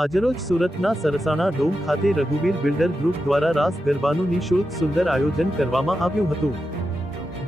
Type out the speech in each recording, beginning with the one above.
આજરોજ સુરતના સરસાણા ડોમ ખાતે રઘુવીર બિલ્ડર ગ્રુપ દ્વારા રાસ ગરબાનું નિઃશુલ્ક સુંદર આયોજન કરવામાં આવ્યું હતું,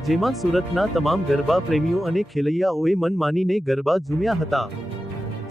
જેમાં સુરતના તમામ ગરબા પ્રેમીઓ અને ખેલૈયાઓએ મન માનીને ગરબા ઝૂમ્યા હતા।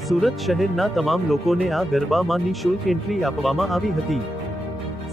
સુરત શહેરના તમામ લોકોને આ ગરબામાં નિઃશુલ્ક એન્ટ્રી આપવામાં આવી હતી।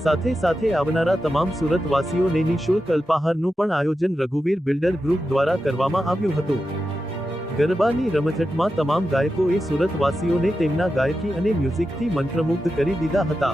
સાથે સાથે આવનારા તમામ સુરતવાસીઓને નિઃશુલ્ક અલ્પાહારનું પણ આયોજન રઘુવીર બિલ્ડર ગ્રુપ દ્વારા કરવામાં આવ્યું હતું। ગરબાની રમઝટમાં તમામ ગાયકોએ સુરતવાસીઓને તેમના ગાયકી અને મ્યુઝિકથી મંત્રમુગ્ધ કરી દીધા હતા।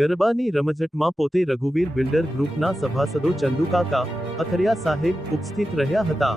ગરબાની રમઝટમાં પોતે રઘુવીર બિલ્ડર ગ્રુપના સભાસદો ચંદુકાકા, અથરિયા સાહેબ ઉપસ્થિત રહ્યા હતા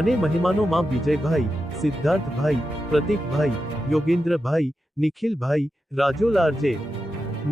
અને મહેમાનોમાં વિજયભાઈ, સિદ્ધાર્થભાઈ, પ્રતીકભાઈ, યોગેન્દ્રભાઈ, નિખિલભાઈ, રાજોલ આરજે,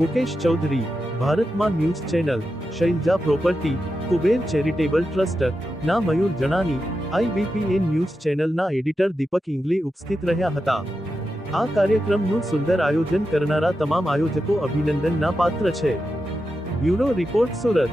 મુકેશ ચૌધરી, ભારતમાં news channel, Shailaja property, Kuber charitable trust ના મયુર જણાની, IBPN ન્યૂઝ ચેનલના એડિટર દીપક ઇંગલે ઉપસ્થિત રહ્યા હતા। આ કાર્યક્રમનું સુંદર આયોજન કરનારા તમામ આયોજકો અભિનંદનના પાત્ર છે। Bureau report, Surat.